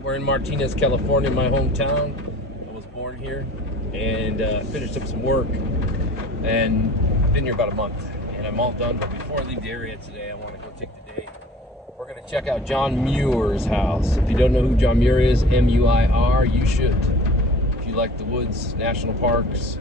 right, we're in Martinez, California, my hometown. I was born here and finished up some work and been here about a month. And I'm all done, but before I leave the area today, I want to go take the day. We're going to check out John Muir's house. If you don't know who John Muir is, M-U-I-R, you should. If you like the woods, national parks,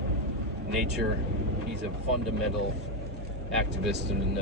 nature, he's a fundamental activist and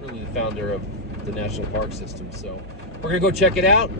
really the founder of the national park system. So we're going to go check it out.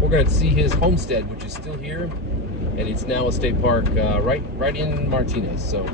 We're going to see his homestead, which is still here, and it's now a state park right in Martinez. So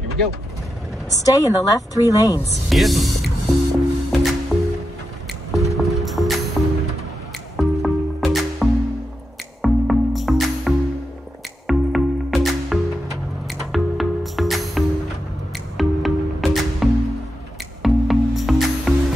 here we go. Stay in the left 3 lanes. Yes.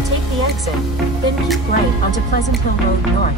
Take the exit, then keep right onto Pleasant Hill Road North.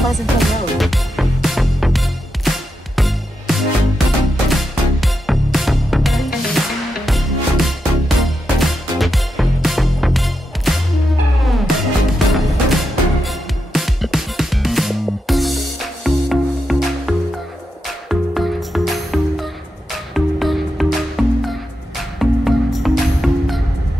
Pleasant Hill Road.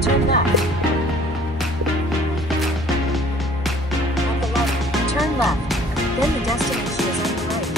Turn left. Turn left. Then the destination is on the right.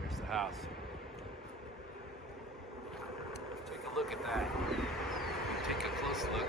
There's the house. Take a look at that. Take a close look.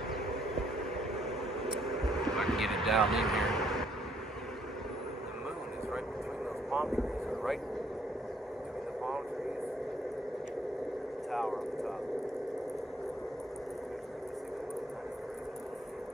If I can get it down in here. The moon is right between those palm trees, or right between the palm trees. The tower on the top.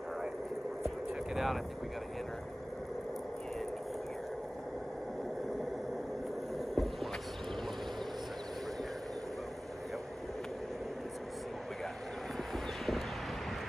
Alright, let's go check it out. I think we gotta enter in here.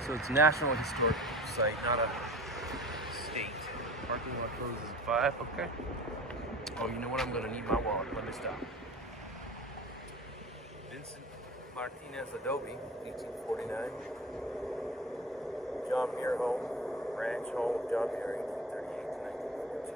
So it's a National Historic Site, not a state. Parking lot closes at 5, okay. Oh, you know what? I'm gonna need my wallet. Let me stop. Vincent Martinez Adobe, 1849. John Muir home, ranch home of John Muir, 1838 to 1942.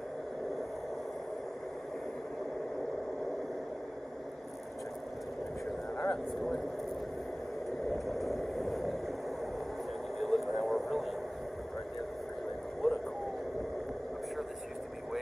Check the picture of that. Alright, let's go in.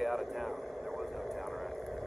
Out of town. There was no town around here.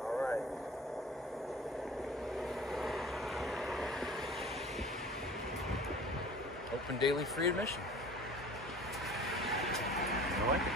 Alright. Open daily, free admission. I like it.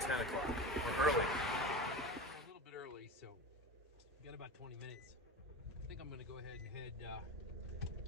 10 o'clock. We're early. A little bit early, so we got about 20 minutes. I think I'm going to go ahead and head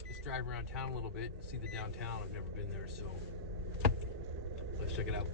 just drive around town a little bit, see the downtown. I've never been there, so let's check it out.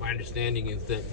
My understanding is that,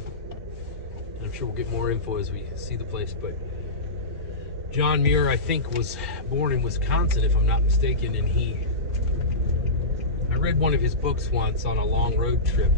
and I'm sure we'll get more info as we see the place, but John Muir, I think, was born in Wisconsin, if I'm not mistaken, and I read one of his books once on a long road trip.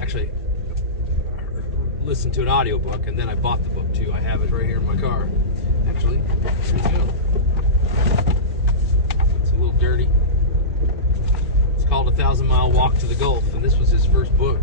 Actually, listened to an audiobook, and then I bought the book too. I have it right here in my car. Actually, here you go. It's a little dirty. It's called 1,000-Mile Walk to the Gulf, and this was his first book.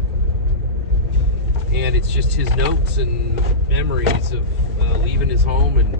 And it's just his notes and memories of leaving his home and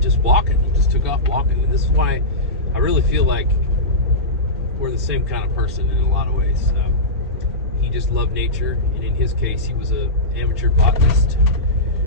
just walking. He just took off walking, and this is why I really feel like we're the same kind of person in a lot of ways. He just loved nature, and in his case, he was an amateur botanist.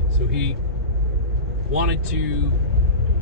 So he wanted to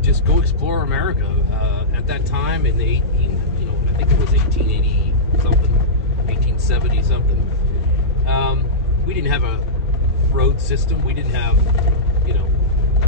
just go explore America. At that time, in the I think it was 1880 something, 1870 something. We didn't have a road system. We didn't have,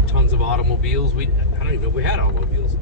tons of automobiles. I don't even know if we had automobiles.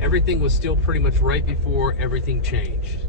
Everything was still pretty much right before everything changed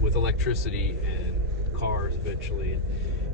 with electricity and cars eventually.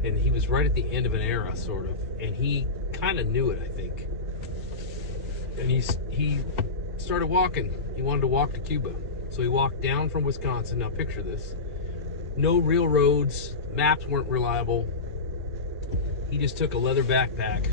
And he was right at the end of an era, sort of. And he kind of knew it, I think. And he started walking. He wanted to walk to Cuba. So he walked down from Wisconsin. Now picture this. No real roads. Maps weren't reliable. He just took a leather backpack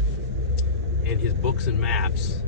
and his books and maps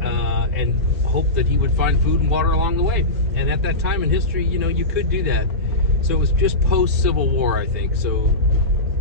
and hoped that he would find food and water along the way. And at that time in history, you could do that. So it was just post-Civil War, I think. So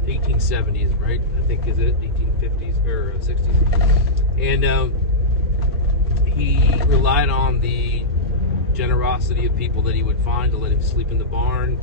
1870s, right? I think, is it 1850s or 60s? And he relied on the generosity of people that he would find to let him sleep in the barn.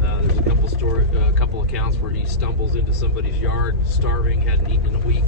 There's a couple accounts where he stumbles into somebody's yard, starving, hadn't eaten in a week,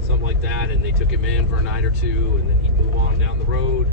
something like that, and they took him in for a night or two, and then he'd move on down the road,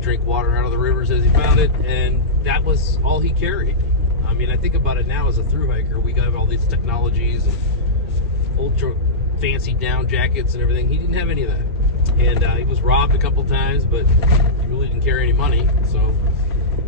drink water out of the rivers as he found it, and that was all he carried. I mean, I think about it now as a thru hiker. We got all these technologies and ultra fancy down jackets and everything. He didn't have any of that, and he was robbed a couple times, but he really didn't carry any money, so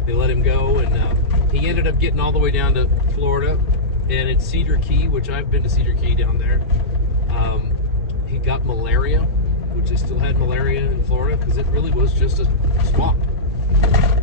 they let him go, and he ended up getting all the way down to Florida, and at Cedar Key, which I've been to Cedar Key down there, he got malaria, which they still had malaria in Florida, because it really was just a swamp.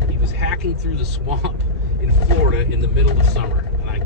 He was hacking through the swamp in Florida in the middle of summer, and I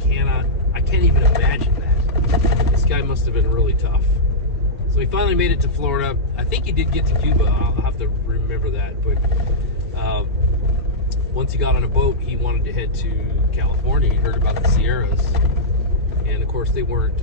can't even imagine that. This guy must have been really tough. So he finally made it to Florida. I think he did get to Cuba. I'll have to remember that, but once he got on a boat, he wanted to head to California. He heard about the Sierras, and of course they weren't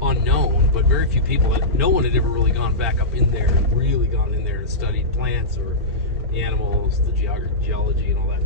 unknown, but very few people, no one had ever really gone back up in there and really gone in there and studied plants or the animals, the geology and all that.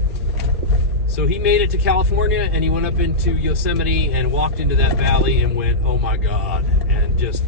So he made it to California, and he went up into Yosemite and walked into that valley and went, oh my God, and just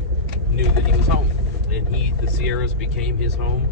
knew that he was home. And the Sierras became his home.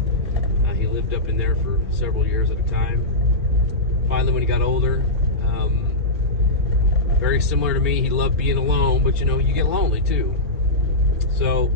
He lived up in there for several years at a time. Finally, when he got older, very similar to me, he loved being alone, but you get lonely too. So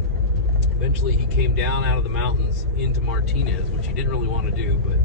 eventually he came down out of the mountains into Martinez, which he didn't really want to do, but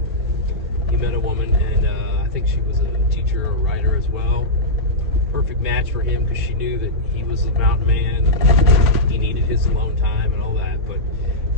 he met a woman, and I think she was a teacher or a writer as well. Perfect match for him, because she knew that he was a mountain man, he needed his alone time and all that. But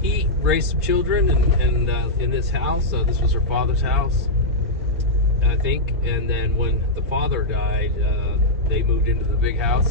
he raised some children, and in this house, this was her father's house, I think. And then when the father died, they moved into the big house,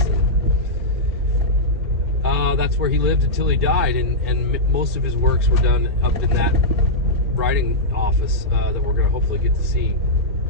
and that's where he lived until he died. And most of his works were done up in that writing office that we're going to hopefully get to see,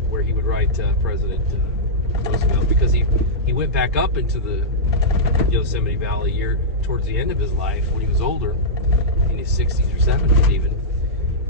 where he would write President Roosevelt, because he went back up into the Yosemite Valley towards the end of his life when he was older, in his 60s or 70s even,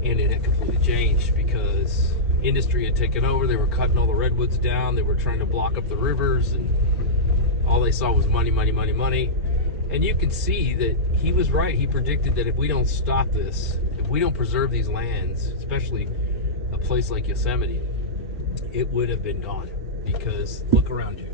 and it had completely changed because industry had taken over. They were cutting all the redwoods down. They were trying to block up the rivers, and all they saw was money, money, money, money. And you can see that he was right. He predicted that if we don't stop this, if we don't preserve these lands, especially a place like Yosemite, it would have been gone. Because look around you.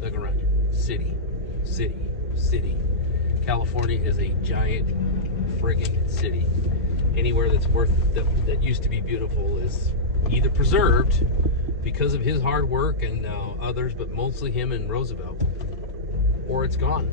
Look around you. City, city, city. California is a giant friggin' city. Anywhere that's that used to be beautiful is either preserved because of his hard work and others, but mostly him and Roosevelt, or it's gone.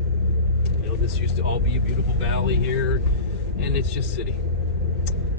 This used to all be a beautiful valley here, and it's just city.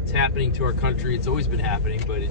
It's happening to our country. It's always been happening, but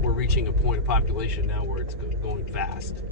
we're reaching a point of population now where it's going fast.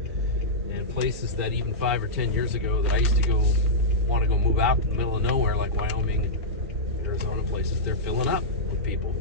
And places that even 5 or 10 years ago that I used to want to go move out in the middle of nowhere, like Wyoming, Arizona, places, they're filling up with people.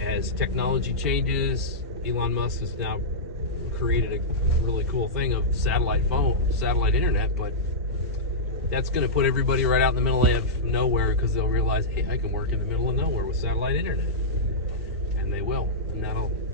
As technology changes, Elon Musk has now created a really cool thing of satellite internet, but that's going to put everybody right out in the middle of nowhere, because they'll realize, hey, I can work in the middle of nowhere with satellite internet. And they will. And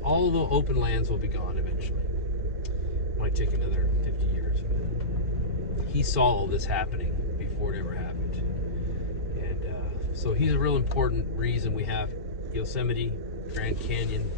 all the open lands will be gone eventually. Might take another 50 years. But he saw all this happening before it ever happened. so he's a real important reason we have Yosemite, Grand Canyon.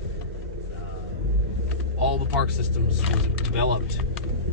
All the park systems was developed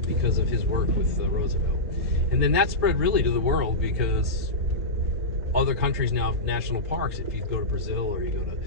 because of his work with Roosevelt. And then that spread really to the world because other countries now have national parks. If you go to Brazil or you go to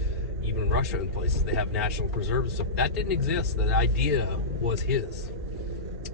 even Russia and places, they have national preserves and stuff. That didn't exist. That idea was his,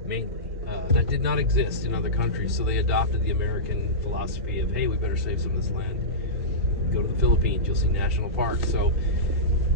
mainly. That did not exist in other countries, so they adopted the American philosophy of, hey, we better save some of this land. Go to the Philippines, you'll see national parks. So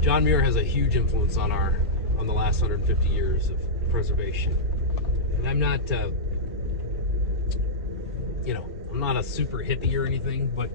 John Muir has a huge influence on the last 150 years of preservation. And I'm not, I'm not a super hippie or anything, but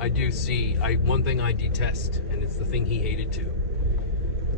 I do see, one thing I detest, and it's the thing he hated too,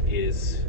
is,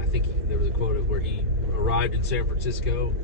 I think there was a quote of where he arrived in San Francisco,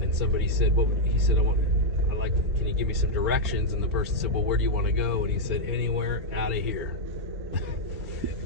and somebody said, can you give me some directions? And the person said, well, where do you want to go? And he said, anywhere out of here.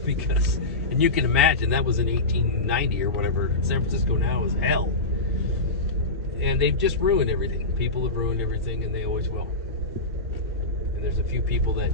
Because, and you can imagine, that was in 1890 or whatever. San Francisco now is hell. And they've just ruined everything. People have ruined everything, and they always will. And there's a few people that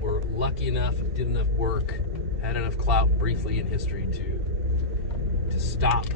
were lucky enough, did enough work, had enough clout briefly in history to stop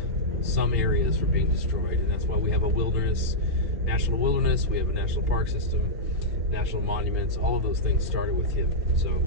some areas from being destroyed. And that's why we have a national wilderness, we have a national park system, national monuments. All of those things started with him. So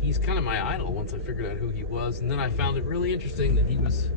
he's kind of my idol once I figured out who he was. And then I found it really interesting that he was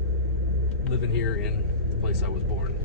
living here in the place I was born.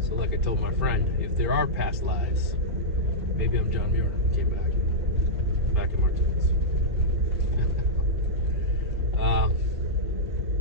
So like I told my friend, if there are past lives, maybe I'm John Muir, came back in Martinez.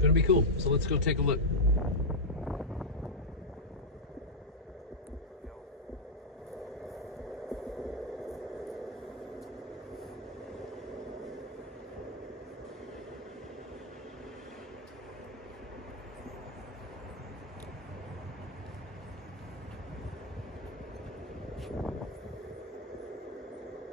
Gonna be cool. So let's go take a look.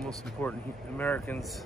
Most important Americans.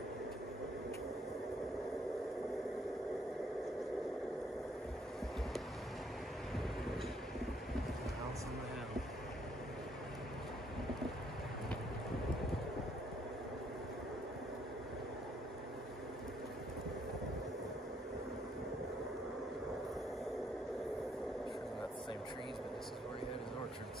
Trees, but this is where he had his orchards.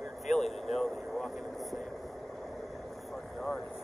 Weird feeling to know that you're walking in the same front yard as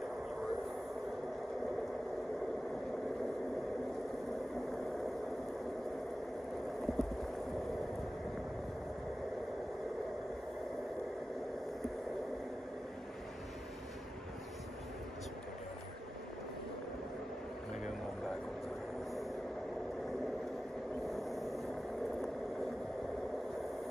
John Muir.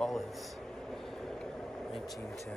Olives, 1910.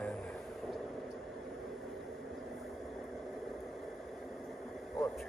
Olive trees.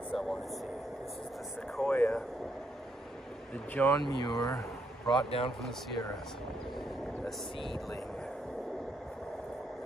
This I want to see. This is the sequoia that John Muir brought down from the Sierras. A seedling.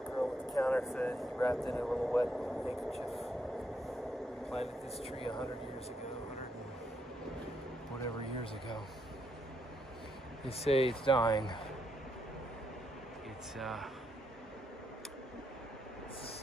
The girl at the counter said he wrapped in a little wet handkerchief. Planted this tree 100 years ago, 100 and whatever years ago. They say it's dying. It's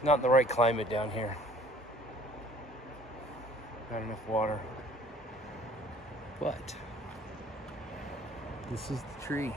not the right climate down here. Not enough water. But this is the tree.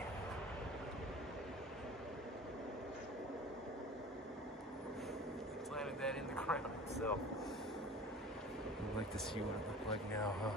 I'd like to see what it looked like now, huh?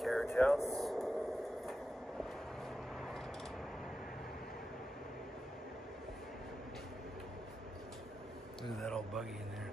Carriage house. Look at that old buggy in there.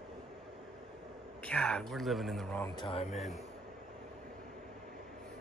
God, we're living in the wrong time, man.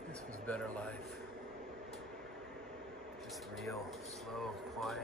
This was better life. Just real, slow, quiet.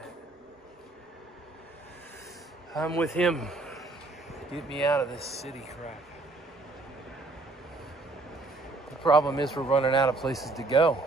I'm with him. Get me out of this city crap. The problem is we're running out of places to go.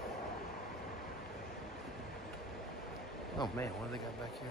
Oh man, what do they got back here?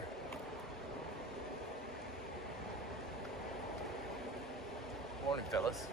Morning, fellas.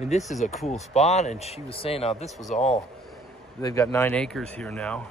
And this is a cool spot, and she was saying how this was all, they've got 9 acres here now,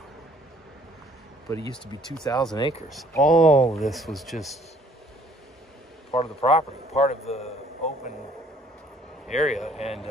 but it used to be 2,000 acres. All this was just part of the property, part of the open area, and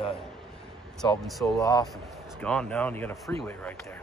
it's all been sold off, and it's gone now, and you got a freeway right there.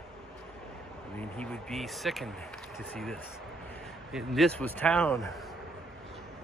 I mean, he would be sickened to see this. And this was town,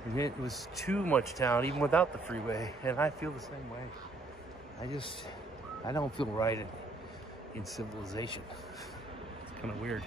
and it was too much town, even without the freeway, and I feel the same way. I don't feel right in civilization. It's kind of weird.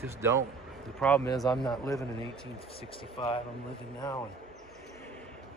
Just don't. The problem is I'm not living in 1865. I'm living now, and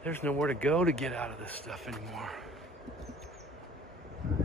there's nowhere to go to get out of this stuff anymore.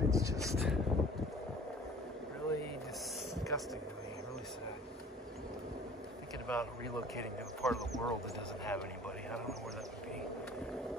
It's just really disgusting to me, really sad. Thinking about relocating to a part of the world that doesn't have anybody. I don't know where that would be.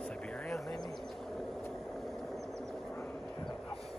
Siberia, maybe?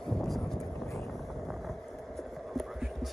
Sounds good to me. Russians.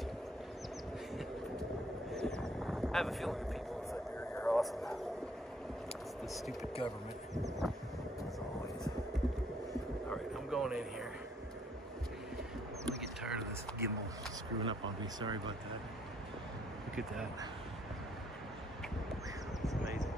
I have a feeling the people in Siberia are awesome. It's the stupid government, as always. Alright, I'm going in here. I get tired of this gimbal screwing up on me. Sorry about that. Look at that. It's amazing.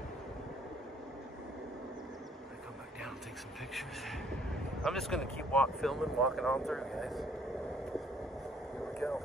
I come back down and take some pictures. I'm just gonna keep filming, walking on through, guys. Here we go.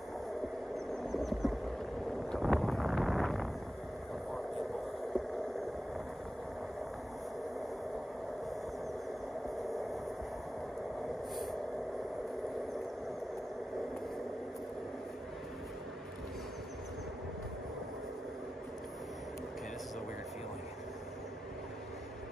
Okay, this is a weird feeling.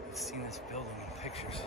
I've seen this building in pictures.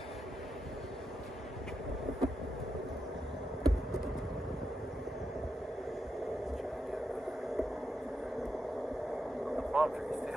Palm trees, too. I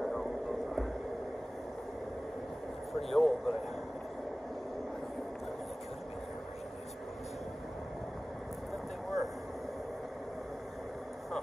don't know what those are. They're pretty old, but I mean, they could have been here originally, I suppose. I thought they were. Huh.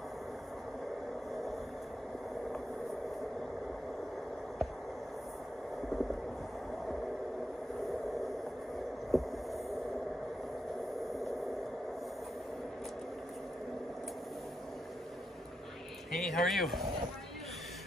Hey, how are you?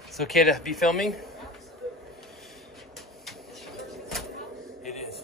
It's okay to be filming? It is.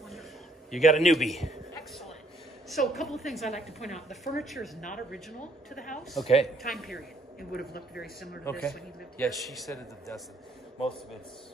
Wonderful. You got a newbie. Excellent. So a couple of things I'd like to point out. The furniture is not original to the house. Okay. Time period. It would have looked very similar to Okay. this when he lived Yeah, here. she said that most of it's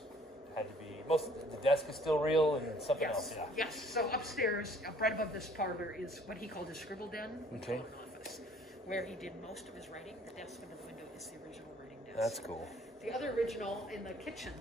had to be, the desk is still real and something else. Yes. Yeah. Yes. So upstairs, right above this parlor, is what he called his scribble den. Okay. An office where he did most of his writing. The desk under the window is the original writing desk. That's cool. The other original in the kitchen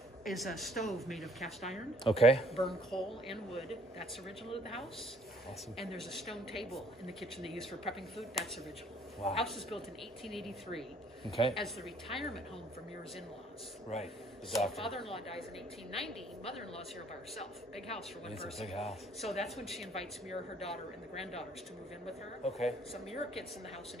is a stove made of cast iron, Okay. burned coal and wood. That's original to the house. Awesome. And there's a stone table in the kitchen they use for prepping food. That's original. Wow. House was built in 1883 Okay. as the retirement home for Muir's in-laws. Right. The So doctor. father-in-law dies in 1890. Mother-in-law's here by herself. Big house for one It's person. a big house. So that's when she invites Muir, her daughter, and the granddaughters to move in with her. Okay. So Muir gets in the house in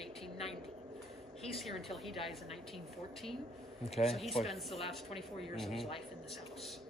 1890. He's here until he dies in 1914. Okay. So he spends the last 24 years of his life in this house.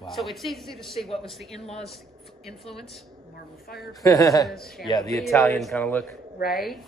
Wow. So it's easy to see what was the in-laws' influence. Marble fireplaces, Yeah, the chandeliers, Italian kind of look. right?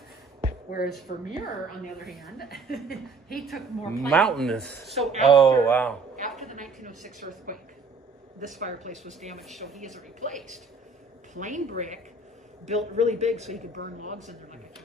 Whereas for Muir, on the other hand, he took more planning. Mountainous. So after, Wow. after the 1906 earthquake, this fireplace was damaged, so he has it replaced. Plain brick, built really big so he could burn logs in there like a campfire.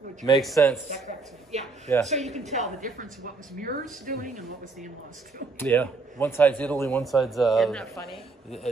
Which Makes sense. That cracks me. Yeah. Yeah. So you can tell the difference of what was Muir's doing and what was the in-laws doing. Yeah. One side's Italy, one side's Isn't that funny?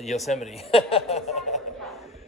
Yosemite.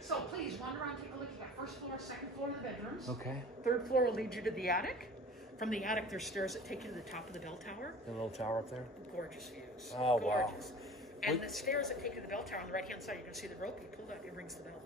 So please wander around, take a look. You got first floor, second floor, the bedrooms. Okay. Third floor will lead you to the attic. From the attic, there's stairs that take you to the top of the bell tower. The little tower up there. Gorgeous views. Oh, wow. Gorgeous. And the stairs that take you to the bell tower on the right-hand side, you can see the rope. You pull that, it rings the bell.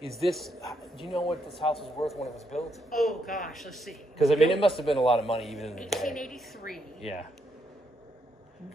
Is this? Do you know what this house was worth when it was built? Oh gosh, let's see. Because I mean, it must have been a lot of money even in the day. 1883. Yeah.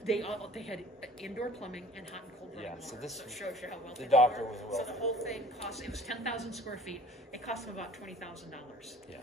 They had indoor plumbing and hot and cold running Yeah, water. so this- it shows you how wealthy the they doctor were. was So wealthy. the whole thing cost, it was 10,000 square feet. It cost them about $20,000. Yeah.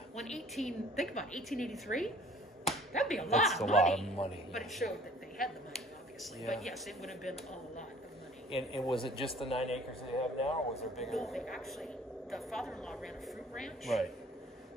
Think about 1883. That'd be a lot That's of a money. lot of money. But it showed that they had the money, obviously. Yeah. But yes, it would have been a lot of money. And was it just the 9 acres they have now, or was there bigger? No, the father-in-law ran a fruit ranch. Right.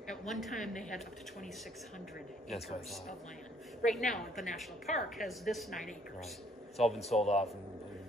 At one time, they had up to 2,600 That's what I acres thought. of land. Right now, the national park has this 9 acres. Right. It's all been sold off.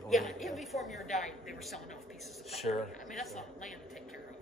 Yeah, even before Muir died, they were selling off pieces of property. Sure. I mean, that's a lot of land to take care of.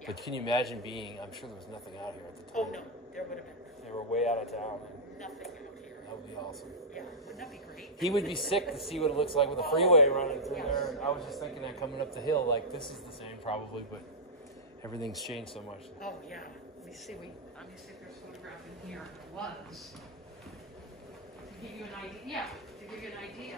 Yeah. But can you imagine being? I'm sure there was nothing out here at the time. Oh, no, there would have been They were way out of town. nothing out here. That would be awesome. Yeah, wouldn't that be great? He would be sick to see what it looks like with a freeway running through there. I was just thinking that coming up the hill, like this is the same probably, but everything's changed so much. Oh, yeah. Let me see if there's a photograph in here. There was. To give you an idea. Yeah, to give you an idea.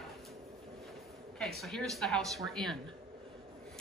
Okay, so here's the house we're in.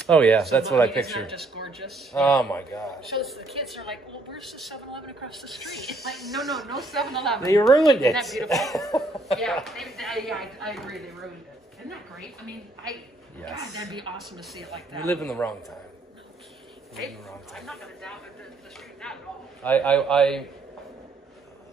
Oh yeah, So, that's what I Isn't that pictured. just gorgeous? Oh my gosh. Shows the kids are like, well, where's the 7-Eleven across the street? Like, no 7-Eleven. They ruined it. Isn't that beautiful? Yeah, I agree. They ruined it. Isn't that great? I mean, Yes. God, that'd be awesome to see it like that. We live in the wrong time. We live Hey, in the wrong time. I'm not going to doubt the street that at all.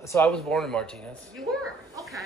So I was born in Martinez, You were okay.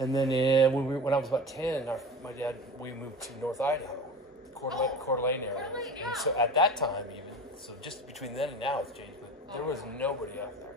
and then when I was about 10, my dad, we moved to North Idaho, Coeur d'Alene area. Coeur d'Alene, yeah. And so at that time, even so, just between then and now, it's changed. But there was nobody out there,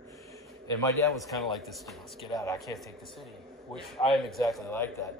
and my dad was kind of like this. Let's get out. I can't take the city, which I am exactly like that.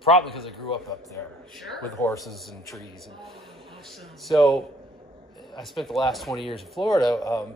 Probably because I grew up there Sure. with horses and trees. And, Oh, awesome. so I spent the last 20 years in Florida,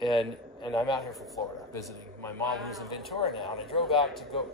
and I'm out here from Florida visiting. My mom lives in Ventura now, and I drove out to go.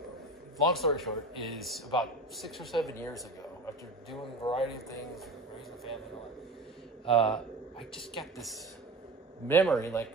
Long story short, is about 6 or 7 years ago, after doing a variety of things, raising a family and all that, I just got this memory, like,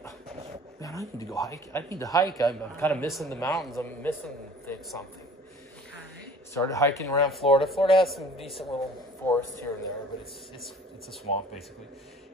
man, I need to go hike. I need to hike. I'm kind of missing the mountains. I'm missing something. Okay. Started hiking around Florida. Florida has some decent little forests here and there, but it's a swamp basically.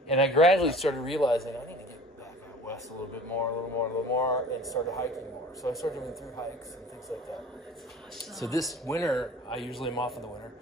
And I gradually started realizing I need to get back out west a little more, and started hiking more. So I started doing through hikes and things like that. Awesome. So this winter, I usually am off in the winter.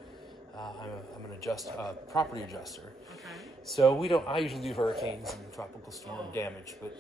I'm an property adjuster. Okay. So I usually do hurricanes and tropical storm damage, but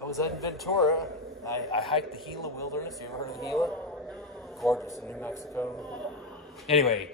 I was out in Ventura. I hiked the Gila Wilderness. You ever heard of the Gila? Gorgeous in New Mexico. Anyway,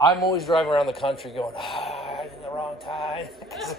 I'm always driving around the country going, I'm in the wrong time. Because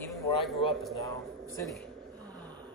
even where I grew up is now city.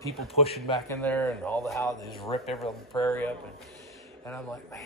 People pushing back in there and all the houses rip every prairie up. And I'm like, man.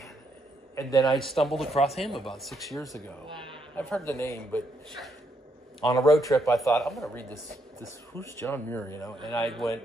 And then I stumbled across him about 6 years ago. Wow. I've heard the name, but Sure. on a road trip, I thought, I'm going to read this, who's John Muir, you know? And I went,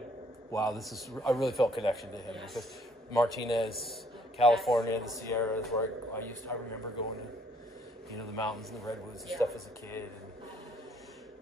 wow, I really felt connection to him. Because Martinez, California, the Sierras, where I remember going to, the mountains and the redwoods and stuff as a kid. And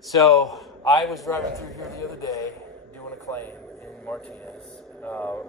so I was driving through here the other day, doing a claim in Martinez.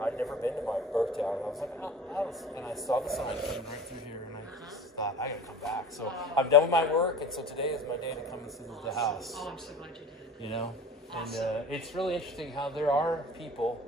I'd never been to my birth town. I was like, and I saw the sign coming right through here, and I just thought, I got to come back. So I'm done with my work, and so today is my day to come and see the house. Oh, I'm so glad you did. You know? And it's really interesting how there are people,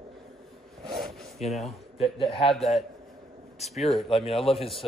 you know, that have that spirit. I mean, I love his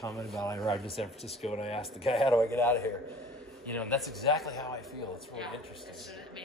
comment about I arrived in San Francisco and I asked the guy, how do I get out of here? You know, and that's exactly how I feel. It's really interesting.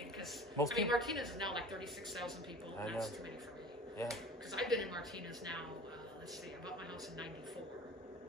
Because People, Martinez is now like 36,000 people, and that's too many for me. Yeah. Because I've been in Martinez now, let's see, I bought my house in 94.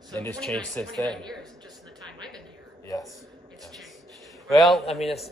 So and it's changed since then. Years, just in the time I've been here. Yes. It's changed. Well, I mean, it's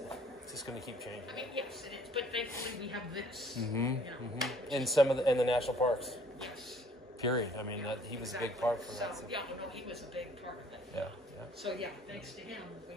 just going to keep changing. I mean, yes, it is. But thankfully we have this. Mm-hmm. You know, In some of the national parks. Yes. Period. I mean, he was a big part for that. So, yeah, no, he was a big part of it. Yeah. So yeah, thanks to him, we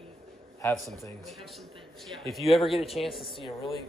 have some things. We have some things. Yeah. If you ever get a chance to see an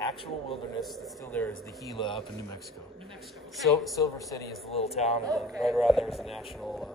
actual wilderness that's still there, is the Gila up in New Mexico. New Mexico. Okay. So Silver City is the little town, and then right around there is the national.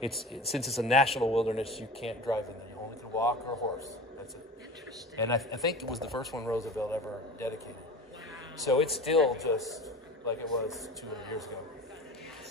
Since it's a national wilderness, you can't drive in there. You only can walk or a horse. That's it. Interesting. And I think it was the first one Roosevelt ever dedicated. Wow. So it's still just like it was 200 years ago,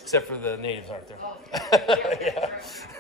except for the natives aren't there. Oh, yeah.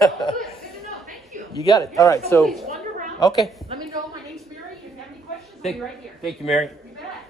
Oh, good. Good to know. Thank you. You got it. All right. So. Please wander around. Okay. Let me know. My name's Mary. If you have any questions, I'll be right here. Thank you, Mary. You bet.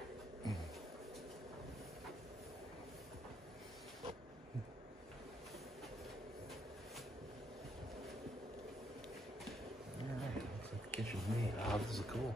Kitchen's neat. Oh, this is cool.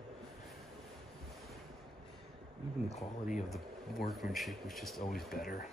Even the quality of the workmanship was just always better.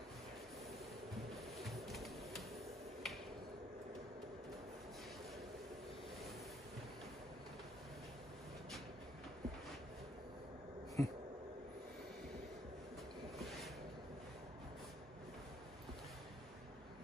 I'm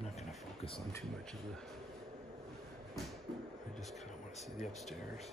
not going to focus on too much of I just kind of want to see the upstairs.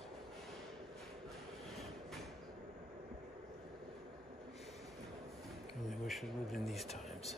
I really wish I lived in these times.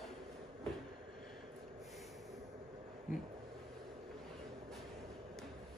Is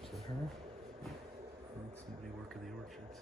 that her? I think somebody working the orchards.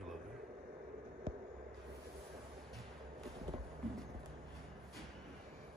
Hello there.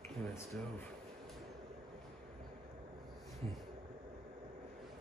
Look at that stove.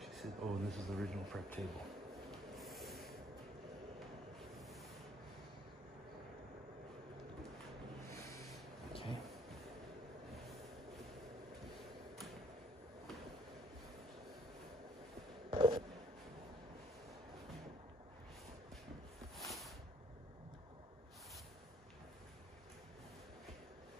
She said, oh, and this is the original prep table.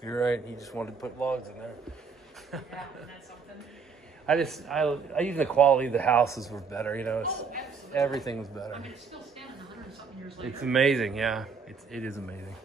You're right. He just wanted to put logs in there. Yeah, isn't that something? I even the quality of the houses were better. You know, Absolutely. everything was better. I mean, it's still standing 100 and something years later. It's amazing. Yeah, it is amazing.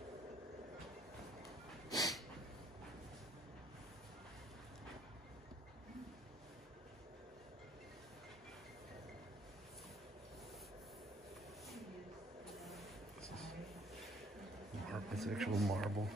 It's actual marble.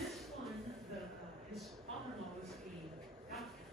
This one, his father-in-law was a doctor.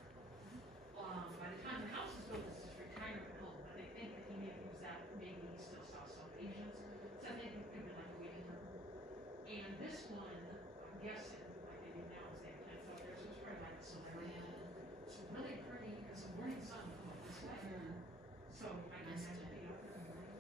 By the time the house was built, this is retirement home, but they think that he may have used that, maybe he still saw some patients. So I think it could be like a waiting room. And this one, I'm guessing, like they do now, is they have plants out there, so it's probably like solarium. It's really pretty, because the morning sun will come up this way. So I can imagine being up there in the morning.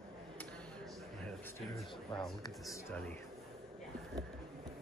Right upstairs. Wow, look at this study.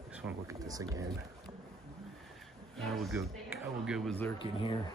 Just want to look at this again. I will go berserk in here.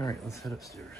All right, let's head upstairs.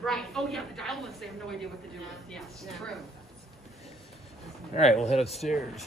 Right. Oh yeah, the dial ones, they have no idea what to do with. Yes, true. All right, we'll head upstairs.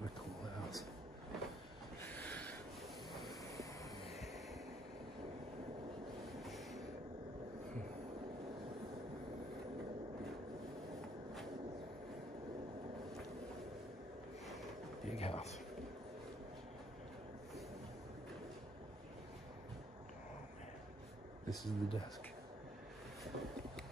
What a cool house. Big house. This is the desk.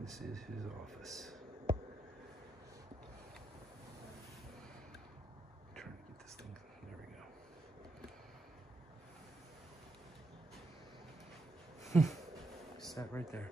This is his office. Trying to get this thing. There we go. Sat right there.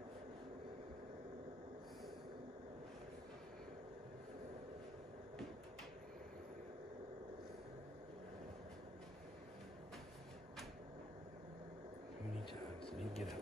Many times. You need to get up.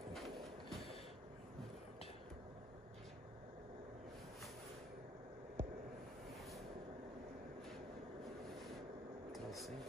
Little sink.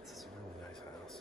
This is a really nice house.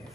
Yeah.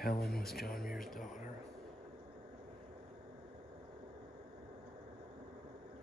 Helen was John Muir's daughter.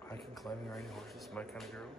Hiking, climbing, riding horses, my kind of girl.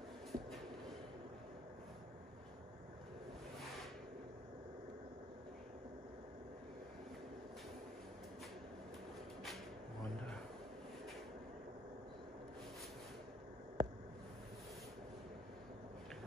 Wanda.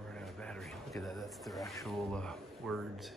Ran out of battery. Look at that. That's their actual words.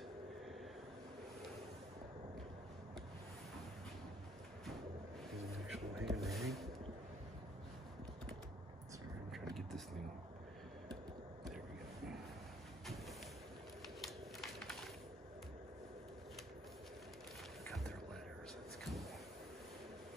Actual handwriting. Sorry, I'm trying to get this thing. There we go. Got their letters. That's cool.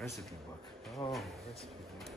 Recipe book. Oh, recipe book.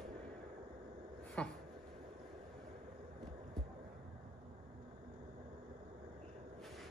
Huh.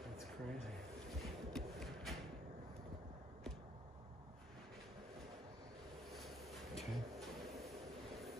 That's crazy. Okay.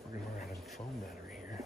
We're gonna run out of a phone battery here.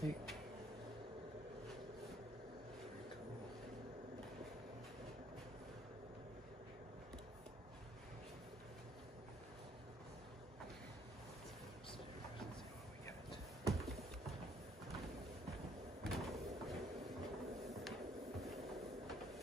Hey.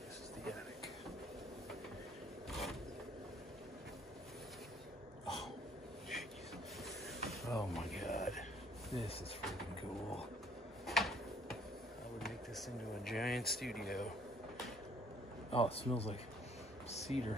This is the attic. Oh, jeez. Oh my God. This is freaking cool. I would make this into a giant studio. Oh, it smells like cedar.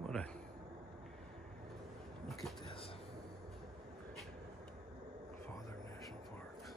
What a... Look at this. Father of National Parks.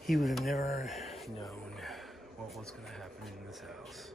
He would have never known what was going to happen in this house.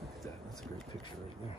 Look at that. That's a great picture right there.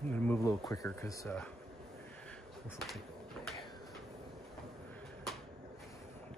I'm going to move a little quicker because this will take all day.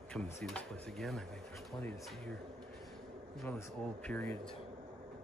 Come and see this place again. I think there's plenty to see here. There's all this old period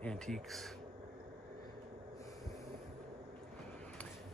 antiques.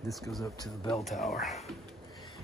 This goes up to the bell tower.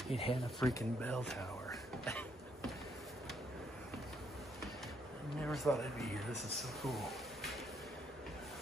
It had a freaking bell tower. Never thought I'd be here. This is so cool.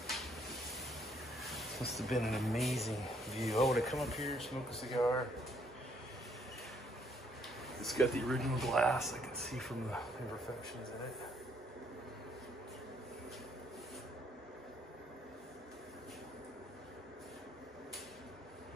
This must have been an amazing view. I would have come up here, smoke a cigar. It's got the original glass. I can see from the imperfections in it.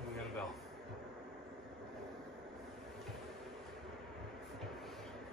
We got a bell.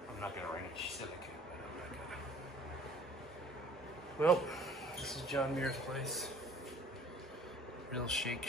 I'm not gonna ring it. She said I could, but I'm not gonna. Well, this is John Muir's place. Real shake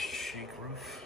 roof.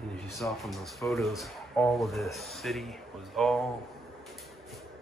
And as you saw from those photos, all of this city was all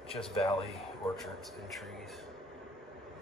just valley, orchards, and trees.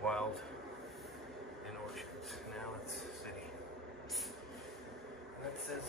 Wild and orchards. Now it's city. And that says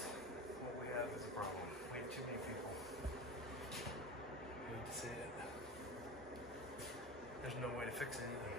what we have is a problem. We have too many people. I hate to say it. There's no way to fix it either.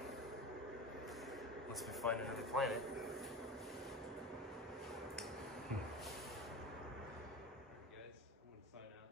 Unless we find another planet. Guys, I'm gonna sign out.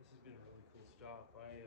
This has been a really cool stop. I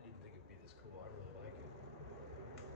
didn't think it'd be this cool. I really like it.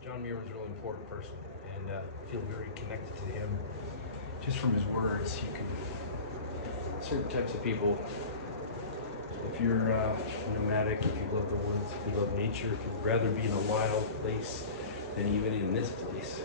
John Muir was a really important person, and I feel very connected to him. Just from his words, you can, certain types of people, if you're nomadic, if you love the woods, if you love nature, if you'd rather be in a wild place than even in this place,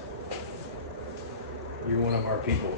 you're one of our people.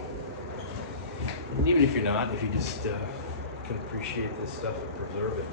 And even if you're not, if you just can appreciate this stuff and preserve it,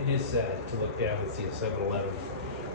it is sad to look down and see a 7-Eleven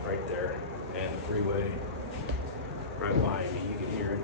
right there and the freeway right behind me. You can hear it.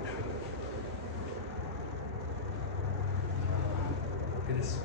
It is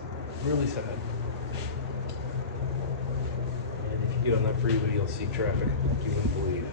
really sad. And if you get on that freeway, you'll see traffic you wouldn't believe.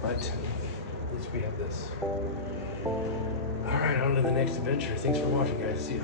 But at least we have this. All right, on to the next adventure. Thanks for watching, guys. See ya.